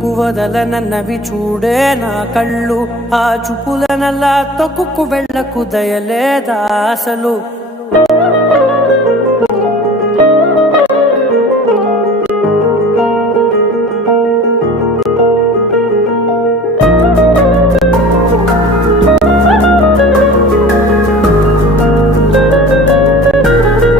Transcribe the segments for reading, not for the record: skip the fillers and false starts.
వదలనన్నవి చూడే నా కళ్ళు, ఆ చూపులనల్లా తొక్కుకు వెళ్ళకు దయలేదా అసలు.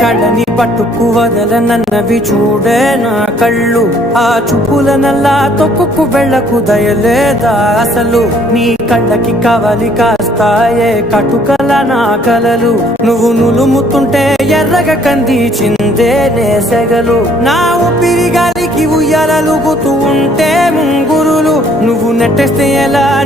కళ్ళని పట్టుకు వదలనన్నవి చూడే నా కళ్ళు, ఆ చూపులనల్లా తొక్కుకు వెళ్ళకు దయలేదా అసలు. నీ కళ్ళకి కవలి కాస్తాయే కటుకల నా కలలు, నువ్వు నులుముతుంటే ఎర్రగా కందిచిందే నేసెగలు. నా ఊపిరి గాలికి ఉయ్యాలలుగుతూ ఉంటే ముంగురులు, నువ్వు నెట్టేస్తే ఎలా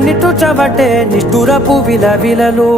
నిట్టుచబట్టే నిష్ఠురపు విలవిలలు.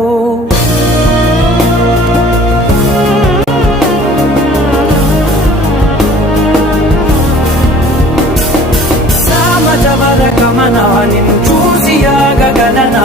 నిన్ను చూసి ఆగగలనా,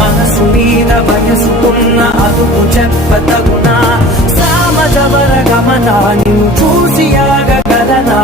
మనసు మీద వయసుకున్న అదుపు చెప్పతగునా. సామజవర గమన నిన్ను చూసి ఆగగలనా,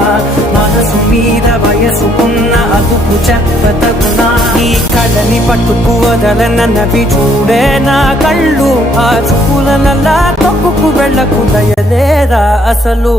మనసు మీద వయసుకున్న అదుపు చెప్పతగునా. నీ కళ్ళని పట్టుకు వదలనన్నవి చూడే నా కళ్ళు, ఆ చూపులనల్లా తొక్కుకు వెళ్ళకు దయలేదా అసలు.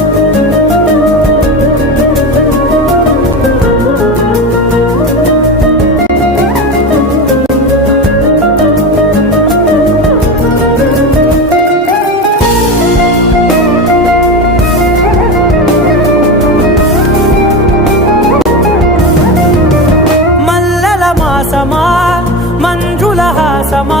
మంజుల హాసమా,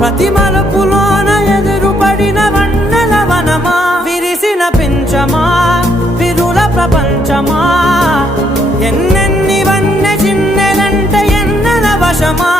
ప్రతి మలుపులోన ఎదురుపడిన వన్నెల వనమా, విరిసిన పించమా విరుల ప్రపంచమా, ఎన్నెన్ని వన్నె చిన్నెలంటే ఎన్నెల వశమా.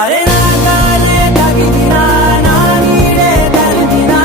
అరే నా కాలే తగిలినా, నా నీడే తరిదినా,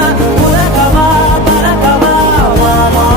ఉలకవా పలకవా మామా.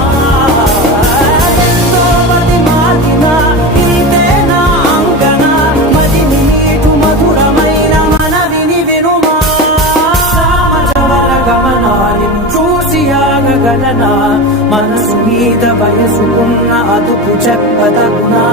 మనసు మీద వయసుకున్న అదుపు చెప్పదగునా.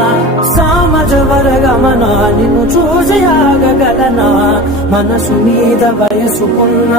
సామజవర గమన నిన్ను చూసి ఆగగలనా, మనసు మీద వయసుకున్న